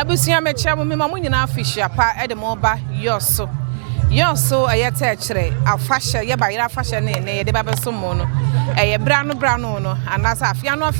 Abusia mecha mo mema mo nyina afihia pa edemo ba yoso ayete kire afahia ye ba yira afahia ne ye de ba beso mo no eye bra no no anasa afia no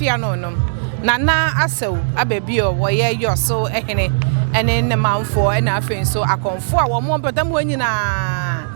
nana asew abebio wo ye yoso ehene ene ne manfo ene afin so akonfo a wo mo petam wo nyina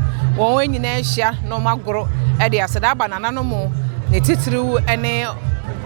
ehia no magoro e de aseda ba nana no mo ne titiriwu ene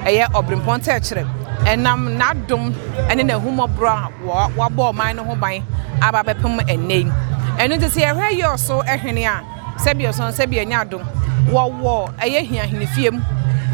eye obrimponte kire enam nadom ene na humobra wa bo man no ho ban aba bepem enei eno te se ehwe yoso ehene a sebio son sebia nyadom wo eye hia henefiem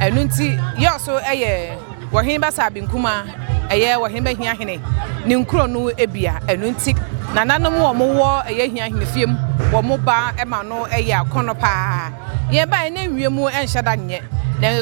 eno nti yoso eye wo hen ba sa binkuma eye wo hen ba hia hene ne nkuro no ebia eno nti nananom wo mo wo eye hia henefiem wo mo ba ema no eye akono pa ye ba ene nwiemu enhyada nye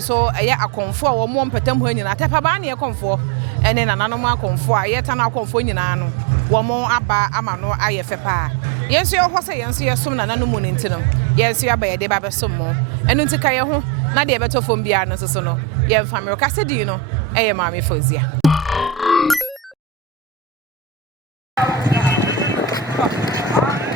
so eye akonfo a wo mo mpatam ho nyina tepa ba na ye konfo ene nananom akonfo a ye ta na akonfo nyina no wo mo aba ama no aye fepa yenso ye ho se yenso ye som nananom mu ntino yenso ya ba ye de ba besom mo eno nti ka ye ho na de beto fom bia no so no ye mfamero kase di no eye maame Fozia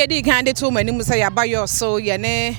Edi kan de to mani musa ya ba yoso ye ne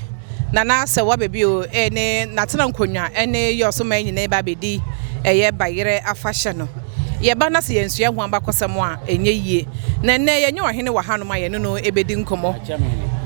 nana se wa bebi o ene natena nkonwa ene yoso man nyina ba bedi eye bayire afahye no ye ba na se yensu ya hu aba kosem a enye yie na ne ye nye ohene wa hanom aye no ebedi nkomo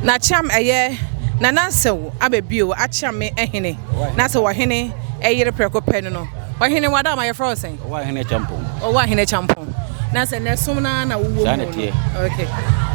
na cham eye nana se wo abebi o acham ehene na se wo hene eyire preko pen no wo hene wada ma ye frozen wa hene champon wa hene champon na se ne sumna na wo okay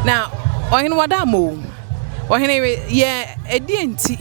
na ohene wada mo ohene ye edienti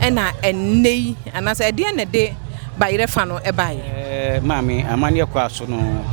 ena enei anasa edie ne de bayire fa no e baye mami amane kwa so no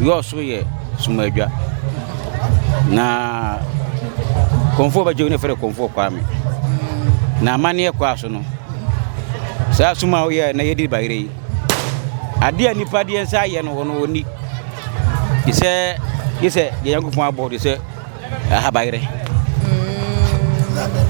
yo so ye sumadwa na konfo ba jone fere konfo kwa mi na amane kwa so no sa suma ye na yedi bayire ade anipa de nsa ye no wono oni ise ye yankufo abo de se ha bayire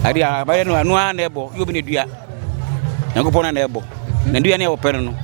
adi abaye no anu a na ebo yo bi ne dua yankopon na ebo na dua ne e opere no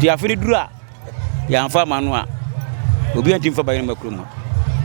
ti afini dura ya amfa manu a obi anti mfa baye no makroma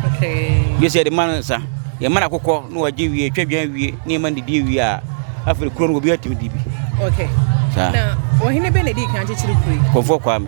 okay yesi de mansa ye mana kokko no waje wie twadwan wie ne man didi wie a afiri kuro no obi atim dibi okay na ohine benedict kan chichiri kuri konfo kwa me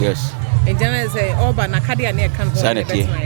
yes ejana say oba na kadia na e kan ho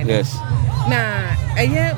yes na eye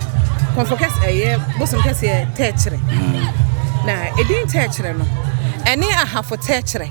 konfokes eye bosom kese techre na edin techre no ene ahafo techre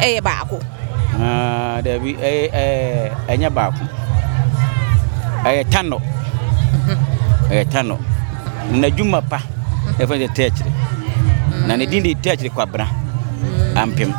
eye baako dabi enya baako tano tano na juma pa e fa techre na ne din di techre kwa bra ampem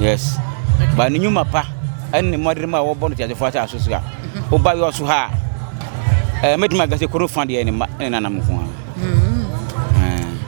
yes ba ni nyuma pa enne modere ma wo bonu tiaje fata asusu ga o ba yo so ha medima gase koro fande ye ne nanam ko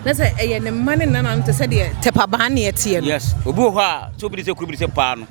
na say eye ne mane nanam te se de tepa ba na yete no yes obi ho a so bi se kuru bi se pa no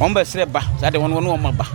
on ba sre ba sa de won o ma ba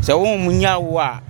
se won munya wo a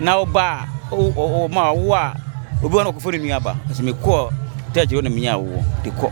na o ba o ma wo a obi won ko fori nua ba se me ko teje won munya wo de ko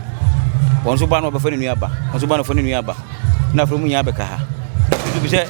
won so ba no ba fori nua ba won so ba no fori nua ba na fori munya be ka ha bi se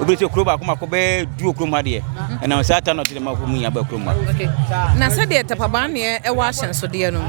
obi se kuro ba kuma ko be du okuro ma de na satan no te ma ko munya ba okuro ma okay na se de tepa ba ne e wa hyen so de no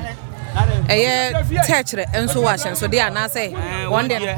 eye techre enso wa hyen so de ana se won de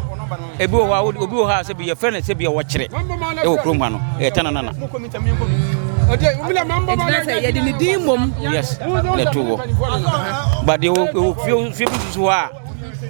ebi o wa obi o ha se bi ye friend se bi ye wo kire e okuro ma no e tanana ye de ni din mom yes le to but de o fi so wa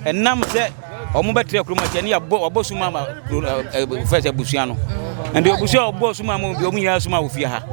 enam se omo betre okuro ma tani abo suma ma first busia no and the obusia obo suma ma bi omunya suma ofia ha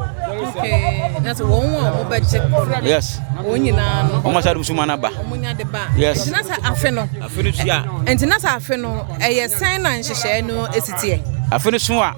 okay that's one o budget yes onyina no o ma sadu suma na ba omunya de ba yes nasa afe no sia enti nasa afe no eye sign na nhyehyɛ no esitie afe no so a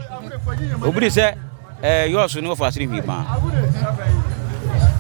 obiri se yo so no fa asiri hwi ba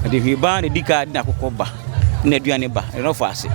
de hwi ba ne dika na kokko ba na aduane ba no fa ase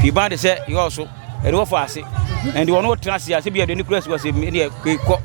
fi ba de se yo so e do fa ase and wono trans ya se bia de ni kura se ne ko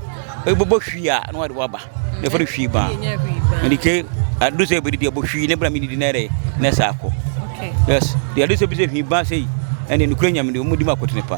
e bobo hwia na wa de wa ba ne fa hwi ba and ke adu se bi de bo hwi ne bra mi di na re na sa ko yes de adu se bi se hwi ba sei and ni kura nyam de mu di makotene pa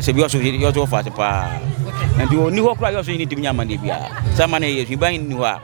se bi yo so fa ase pa and you ni ho kura yo so ni di nyama ne bia sa ma ne ye hwi ba ni wa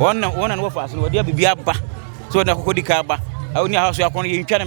wona no fa ase no de bia ba so na kokodi ka ba awni ha so akon ye ntwane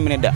mene da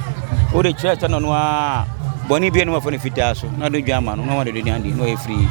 o de church no a boni bi no fo ne fitaa so na do dwama no na wa de andi no e free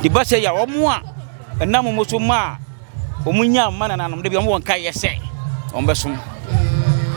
di ba se ya omo a na mo so ma o munya ma na nanom de bi omo won kai yese on besom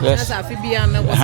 yes na afi bia na wo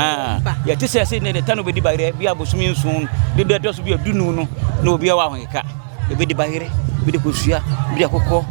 ba ya ti se ne de tano be di bagre bia bosumi nsun de do so bia dunu no na obi a wa honka e be di bagre bi de kosua bi akokɔ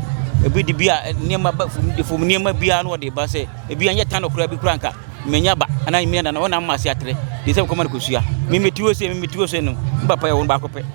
ebi di bia niema ba fum niema bia no de ba se ebi anya tano kura bi kranka menya ba ana mi na wona ma se atre de se ko ma ko sua mi metiwo se no mbapa ye won ba ko pe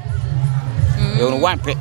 ye won wan pe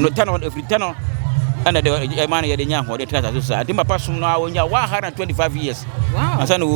no tano every tano ana de e man ye de nya ho de trata so sa de mbapa sum no a wonya 125 years wow asa no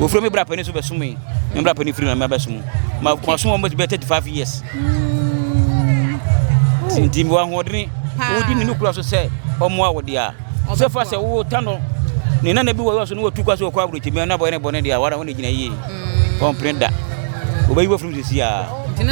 wo fro mi bra pani so be sum mi bra pani free na me ba sum ma sum mo be 35 years tintim wa hodini wodi ni nukura so se omo a wodi a se fa se wo tano ni na bi wo so no tukwa so kwa abro timi na bo ne bone dia wara woni gina yi comprenda obayi wo from si a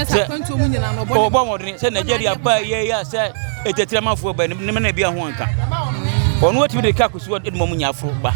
se kwanto mu nyina no bo bo modini se Nigeria ba ye ya se etetiremafo ba ni na bia ho anka onu wotimi de ka kusi wodi mo munya afro ba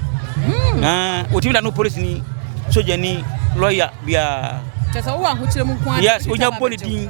na wotimi da no police ni soja ni lawyer bia tesa wo ahokyere mu kwa yes onya boni din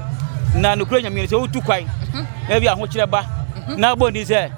na no kura nyame se wo tukwan e bia ahokyere ba na boni se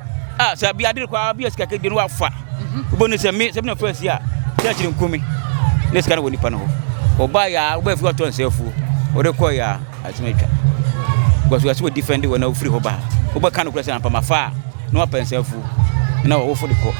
se bia de kwa bia sika kedi no afa boni se me se na first ya se akire nkumi ne sika no woni pa no oba ya oba fi wato nsefu o de ko ya atimetwa because we are defend when we free hoba oba kan kura se na pa mafa no pa nsefu na wo fo de ko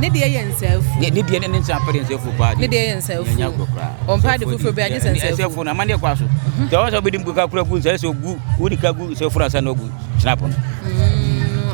ne de ye nsefu ne de ne nsa pa de nsefu pa ne de ye nsefu on pa de fufu be anye nsefu na mande kwa so to wa so be dim ka kura gu nse so gu wodi ka gu nsefu na sa no gu snap no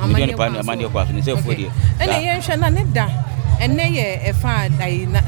amani pa amani kwa so nsefu de ene ye nhwe na ne da ene ye efa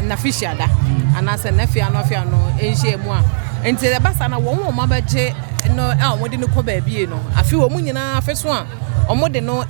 na fisha da anase na fia no enhye mu a enti de basa na wo ma baje no a wo de ne ko ba bie no afi wo mu nyina afeso a omo de no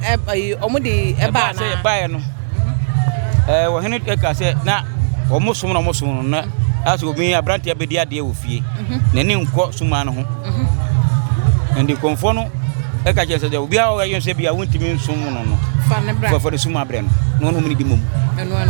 omo de eba na eba no wo hene ka se na omo som na aso obi abrante abedi ade wo fie na ni nko suma no ho ndi konfo no ka je se de obi a wo yɛ se bia wontimi nsum no fa ne bra fa de suma bre no no mu ni di mum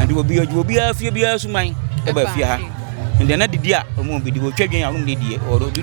ndi obi a fie bia suman e ba fie ha ndi na didi a omo bi di wo twadwen a omo didi o do di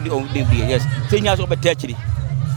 yes se nya so beta akiri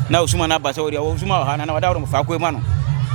na osuma na ba se wo dia wo suma ha na wada wo fa ko ma no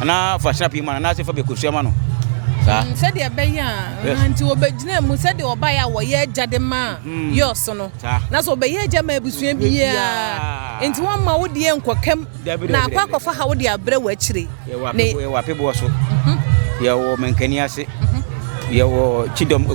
na fa snap ma na se fa be kosua ma no se de be ya anti obegina mu se de oba ya wo ye jade ma yoso no na so be ye jama abusua bia enti won ma wo de enkokem na akwakofa ha wo de abre wo akire ne wa pebo so ya wo menkani ase ya wo chidom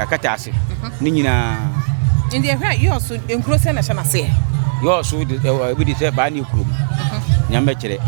akata ase ni nyina indi e hwa yoso enkuro se na shana se yoso bi di se ba ni kurum nyambe kire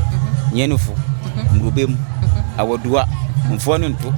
nyenufu mrubem awodua mfo no nto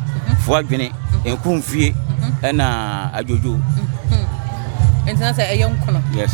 fo adwene enkumfie na ajojo entina se eyon kono yes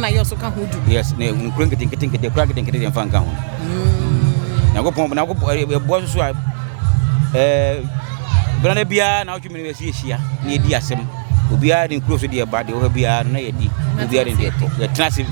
na yoso ka hodu yes ne nkuro nketenkete kura nketenkete mfa nka ho nyagopon na bo so a brana bia na otwemi ne si hia na edi asem obia de nkuro so de ba de wo bia na yedi obia de de ya trase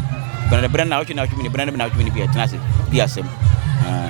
brana na otwemi ne brana na otwemi ne bia trase di asem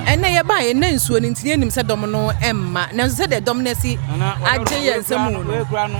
ene ye ba ye na nsuo ni ntie nim se dom no emma na se de dom na si age ye nsemu no we kura no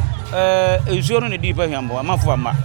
nsuo no ne di pa hwambo amafo ama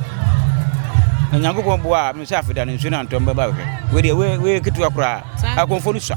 nyankopon bo a me se afida ne nsuo na ntom ba ba we de we kitu akura akonfo no swa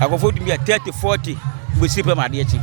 akonfo di bia 30 40 we sipa ma de echi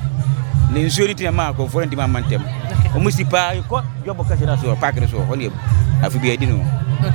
ne nsuo ni tin ma akonfo ndi ma mantem o musipa ko jobo ka se na so park so ho ne afi bia di no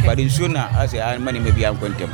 ba de nsuo na ase mani me bia nkontem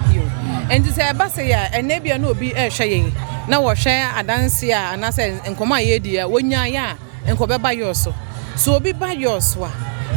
enti se ba se ya ene bia na obi hwe yen na wo hwe adanse a na se nkoma ye di a wonya ya enkobe ba yoso so obi ba yoso a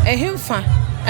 ehemfa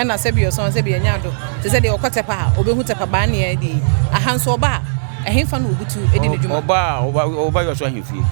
na se bia so se bia nyado te se de okotepa obehu tepa ba na ya di ahanso oba ehemfa na obutu edi ne dwuma oba yoso ahemfie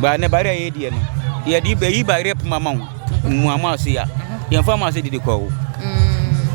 ba ne bare ye die no ye di be yi bare puma ma ho mu ama se ya ye fa ma se di ko wo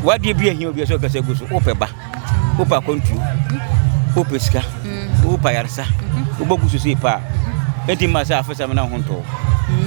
wadi bi ehia obi so kase guso wo pe ba wo pa kontu wo peska wo pa yarsa wo boguso se pa enti ma sa afesa me na ho nto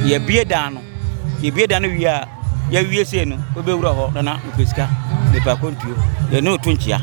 ye bie dan no wi ya wie se no wo be wura ho na peska me pa kontu ye no tunchia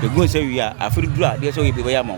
the go say we are afridura dey so we be ya ma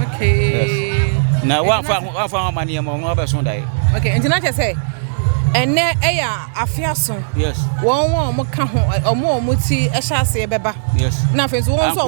okay na wa fa mani ma won ba so dai okay enti na say ene eya afiaso yes won mo ka ho mo ti e sha se beba yes na fe so won so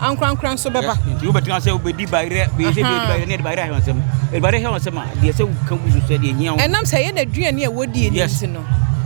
ankran so beba nti wo betin say obedi bayre be say be bayre ne bayre ha nsem e bayre ha nsem dey say kan gusu say dey hia enam say ye na duane e wodi eni nti no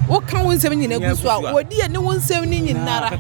wo kan won nsem nyina gusu a wodi eni won nsem ni nyinara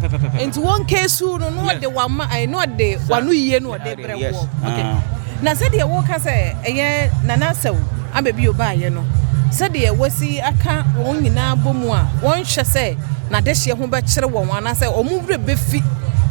enti won kesu no no de wa ma ai no de wanu yie no de brɛ wo okay na say de wo ka say eye nana saw abebi obaye no said the wasi aka won nyina bomu a won hwe se na de hye ho be kire won ana se omumbre be fi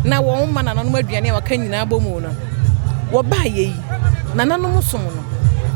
na won ma nananom aduane wa kan nyina bomu no wo ba ye yi nananom som no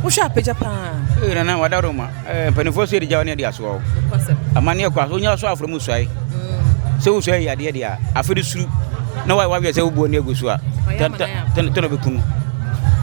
wo hwe apagya pa nana wadaro ma panifo se de jawane de aso amane kwa so nya so afro mu suai se wo suai ya de dia afiri suru na wa wi se wo bo ne agusu a tan be kunu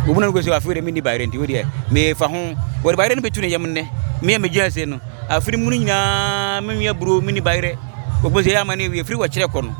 wo bu na agusu afiri mini bayre nti wo de me fa ho wo bayre no betu ne yam ne me jase no afiri mu nyina me wi aburo mini bayre wo se ya mane wi afiri wo kire ko no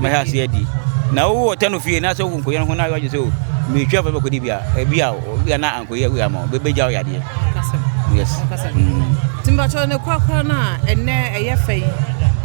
me ha se adi na wo tanu fie na se wo nko yen ho na yo je se o me twa fa ko di bia bia na anko ye wi ama be ja ya de yes timba cho ne kwa na enne eye fai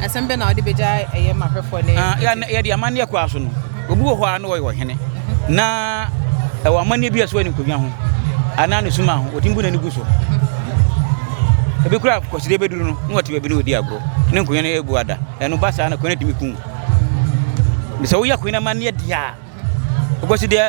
asembe na odi beja eye mahwefo ne ya de amane kwa so no obu ho a na wo hene na e wa amane bia so ni konwa ho ana ne suma ho otimbu na ni guso ebe kura kwaside beduru no nwati be bi no odi agro ne nkonya ne ebu ada eno basa na kone timi kun bi so ya kwina man ye dia kwaside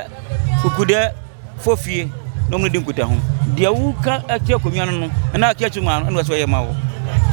ukude fofie no mu di nkuta ho dia wuka atia konwa no na akia chuma no so ye mawo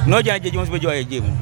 no jana jeje mo so bejo ye jemu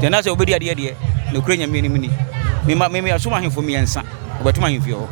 tena se obedi ade ade no kurenya mi ni me asuma hemfo mi ensa obatuma hemfie ho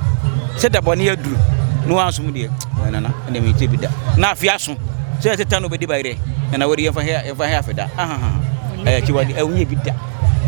se da bone aduru no ansum de nana ene mi tebida na afiaso se se tanu obedi bayre na wori yefa ha feda chiwadi unye bida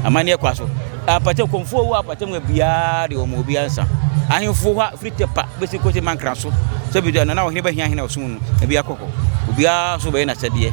amane e kwaso apate konfo wo apate mo bia de o mo bia nsa ahemfo ha fritepa besi ko se mankraso se bida na wo hene ba hia osum no e bia kokko obia so be na sede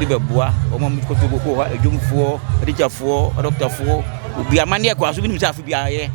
e be boa o mo ko to ko ha edwumfo richafo doctorfo obia amane e kwaso bi nim se afi bia ye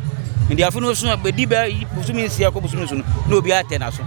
ndi afi no so be di ba busumi nsia ko busumi so no obia tena so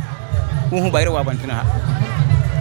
hu bayre wa bantena ha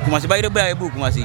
kuma se bayre ba e bu kuma se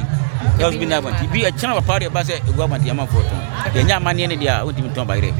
ya bi na banti bi a chana party ba se egu banti ama foto ya nya mane ne dia wotimi ton bayre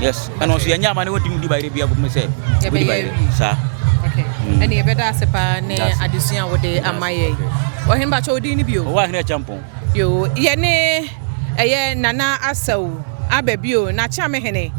yes and also ya nya mane wotimi di bayre bi agum se di bayre sa okay ani e beda se pa ne adesua wode amaye o hen ba cho odi ni bio o wa hen champon yo ye ne eye nana asaw ababio na chame hene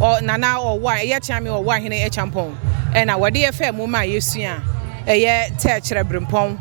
o nana o wa eye chame o wa hene e champon e na wode ye fa mu ma yesua eye te kire brempon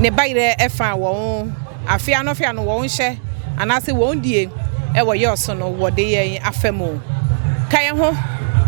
ne bayre e fa won afia no won hye anase won die e wo ye so no wo de ye afemo kan ho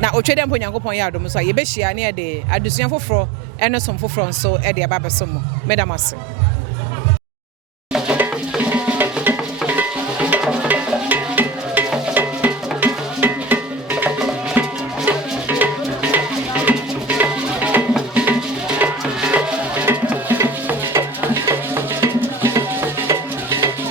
na otwede mpo nyankopon ya adom so ye be hia ne de adusua foforo eno som foforo nso e de aba beso mo medamase